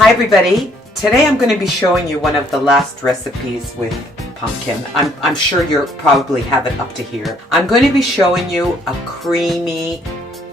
Hi everybody, today I'm going to be showing you one of the last recipes with pumpkin. I'm sure you probably have it up to here. I'm going to be showing you a creamy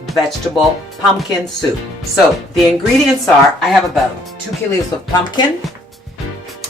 vegetable pumpkin soup. So the ingredients are, I have about 2 kilos of pumpkin.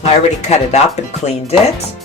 I already cut it up and cleaned it.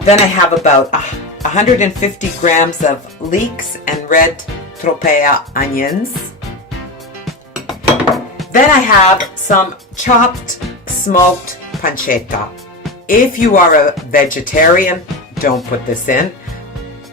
Then I have about 150 grams of leeks and red tropea onions. Then I have some chopped smoked pancetta. If you are a vegetarian, don't put this in.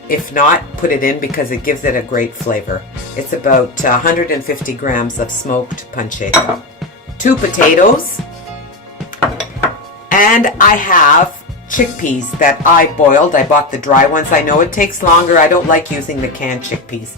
If not, put it in because it gives it a great flavor. It's about 150 grams of smoked pancetta. 2 potatoes. And I have chickpeas that I boiled. I bought the dry ones. I know it takes longer. I don't like using the canned chickpeas.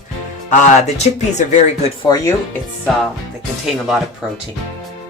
The chickpeas are very good for you. They contain a lot of protein.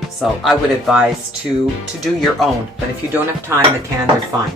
So I would advise to do your own. But if you don't have time, the canned are fine.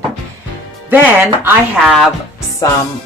Then I have some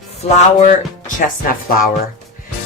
flour, chestnut flour.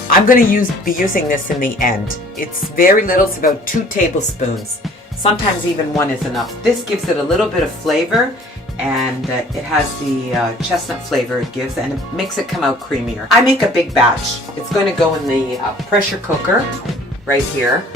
I'm going to be using this in the end. It's very little. It's about 2 tablespoons. Sometimes even 1 is enough. This gives it a little bit of flavor, and it has the chestnut flavor it gives, and it makes it come out creamier. I make a big batch. It's going to go in the pressure cooker right here.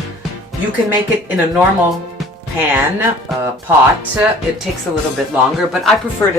You can make it in a normal pan, pot. It takes a little bit longer, but I prefer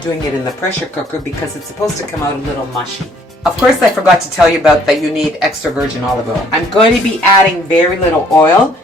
doing it in the pressure cooker because it's supposed to come out a little mushy. Of course, I forgot to tell you about that you need extra virgin olive oil. I'm going to be adding very little oil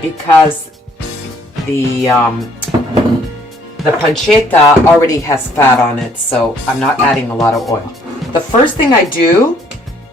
because the pancetta already has fat on it, so I'm not adding a lot of oil. The first thing I do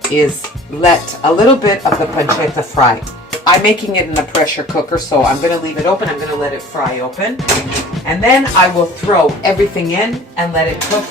is let a little bit of the pancetta fry. I'm making it in the pressure cooker, so I'm going to leave it open. I'm going to let it fry open. And then I will throw everything in and let it cook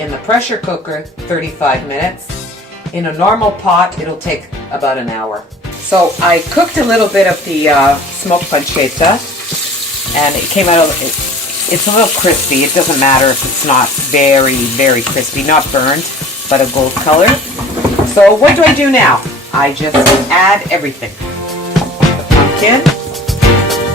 in the pressure cooker 35 minutes. In a normal pot, it'll take about an hour. So I cooked a little bit of the smoked pancetta, and it came out, it's a little crispy. It doesn't matter if it's not very, very crispy, not burned, but a gold color. So what do I do now? I just add everything. The pumpkin.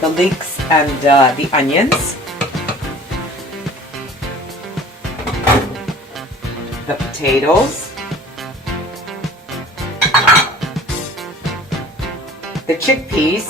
The leeks and the onions, the potatoes, the chickpeas.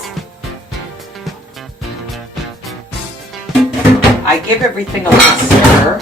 I give everything a little stir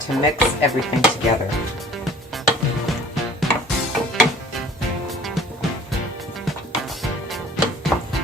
to mix everything together.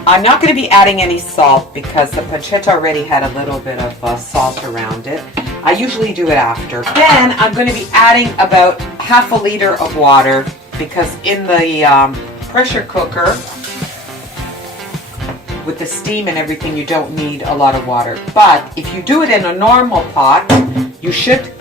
I'm not going to be adding any salt because the pancetta already had a little bit of salt around it. I usually do it after. Then I'm going to be adding about half a liter of water because in the pressure cooker with the steam and everything, you don't need a lot of water. But if you do it in a normal pot, you should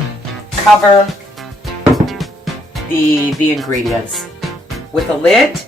cover the ingredients with a lid.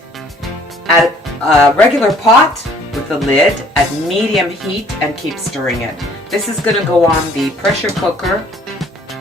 Add a regular pot with the lid at medium heat and keep stirring it. This is going to go on the pressure cooker.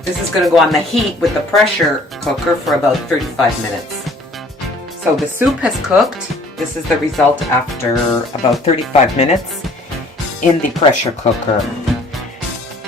This is going to go on the heat with the pressure cooker for about 35 minutes. So the soup has cooked. This is the result after about 35 minutes in the pressure cooker.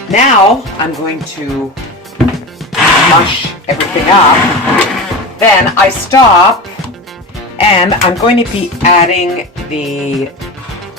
Now I'm going to mush everything up. Then I stop. And I'm going to be adding the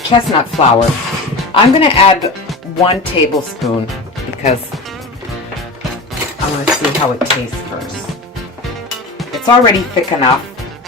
chestnut flour. I'm going to add 1 tablespoon because I want to see how it tastes first. It's already thick enough.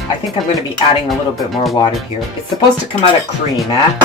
I think I'm going to be adding a little bit more water here. It's supposed to come out of cream, eh?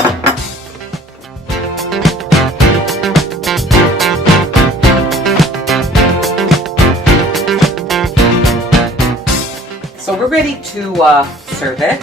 So we're ready to serve it.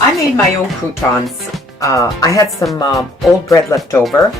I made my own croutons. I had some old bread left over,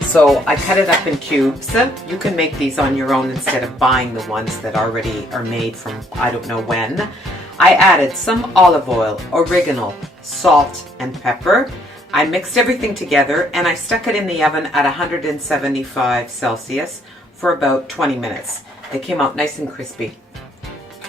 so I cut it up in cubes. You can make these on your own instead of buying the ones that already are made from I don't know when. I added some olive oil, oregano, salt, and pepper. I mixed everything together and I stuck it in the oven at 175 Celsius for about 20 minutes. They came out nice and crispy.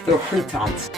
They're croutons.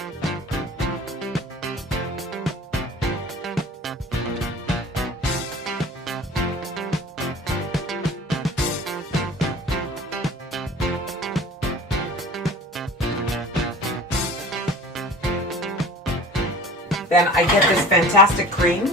Then I get this fantastic cream.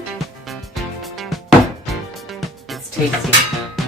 It's tasty,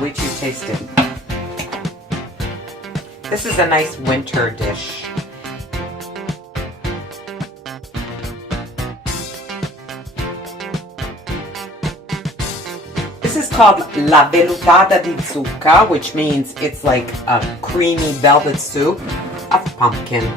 way too tasty. This is a nice winter dish. This is called la vellutata di zucca, which means it's like a creamy velvet soup of pumpkin.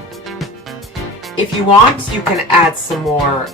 If you want, you can add some more,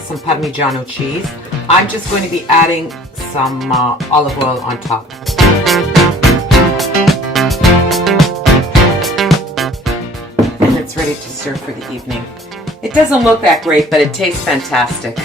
some Parmigiano cheese. I'm just going to be adding some olive oil on top. And it's ready to serve for the evening. It doesn't look that great, but it tastes fantastic.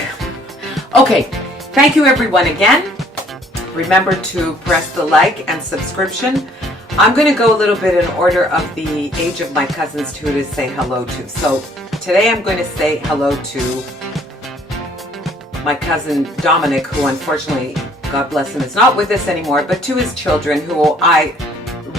Okay, thank you everyone again. Remember to press the like and subscription. I'm going to go a little bit in order of the age of my cousins to say hello to. So today I'm going to say hello to my cousin Dominic, who unfortunately, God bless him, is not with us anymore, but to his children who I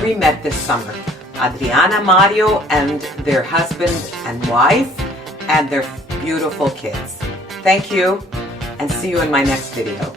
re-met this summer. Adriana, Mario, and their husband and wife, and their beautiful kids. Thank you, and see you in my next video.